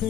Kata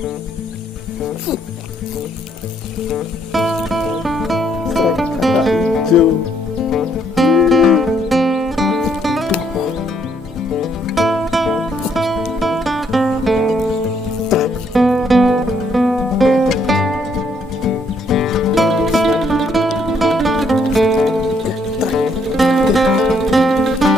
hijau.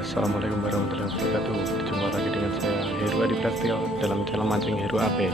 Assalamualaikum warahmatullahi wabarakatuh. Berjumpa lagi dengan saya Heru Adi Prasetyo dalam channel mancing Heru AP.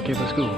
Oke bosku,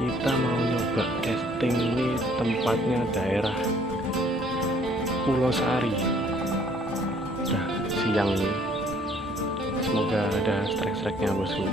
kita mau nyoba casting ini. Tempatnya daerah Pulau Sari. Udah siang nih, semoga ada strike-strike-nya bosku.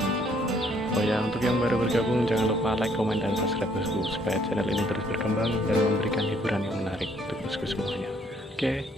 Oh ya, untuk yang baru bergabung jangan lupa like, komen, dan subscribe bosku, supaya channel ini terus berkembang dan memberikan hiburan yang menarik untuk bosku semuanya. Oke,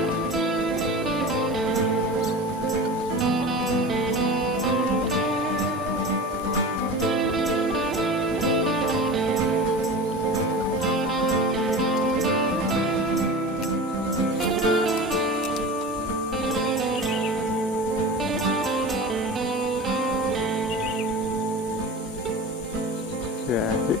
ya sih.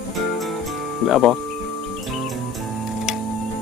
Enggak apa?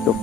Tuh.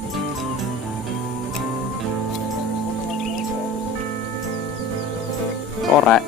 Orek.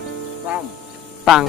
Tang.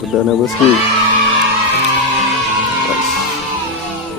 perdana bosku.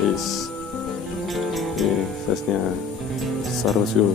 Is ini size-nya besar bosku,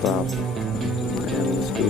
mantap, lumayan bosku.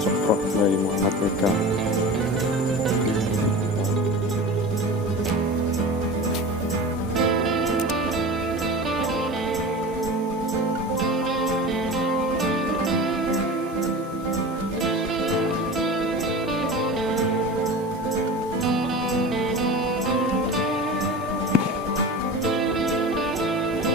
Sokrok dari Muhammad Meka.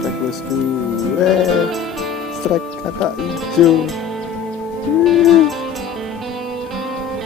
Strike bosku, strike kata hijau.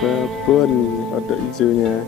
Babon ada hijaunya.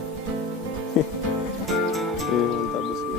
Mantap bosku.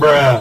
Bruh.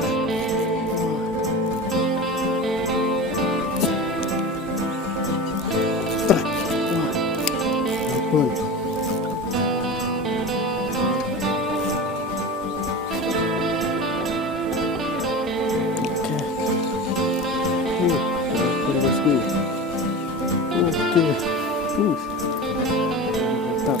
Mantap.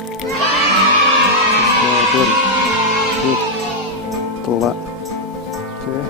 Babon. Telak. Oke.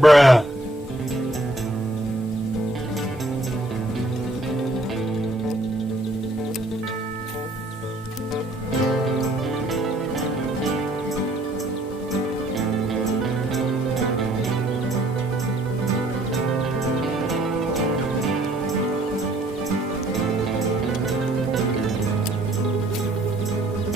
Bruh.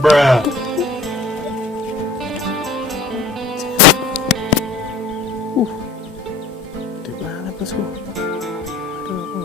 Bruh. Gede banget bosku. Aduh.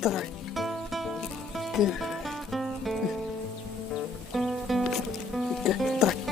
Strike. Strike.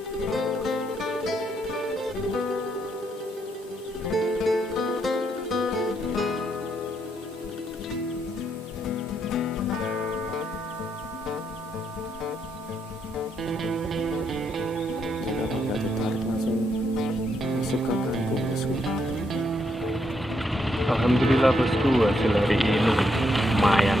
Alhamdulillah bosku, hasil hari ini lumayan.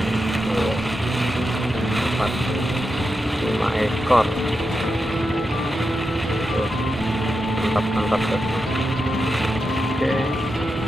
Dapat 5 ekor. Mantap ya. Oke,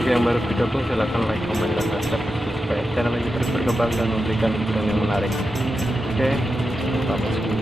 bagi yang baru bergabung silahkan like, komen, dan subscribe supaya channel ini terus berkembang dan memberikan hiburan yang menarik. Oke, mantap bosku.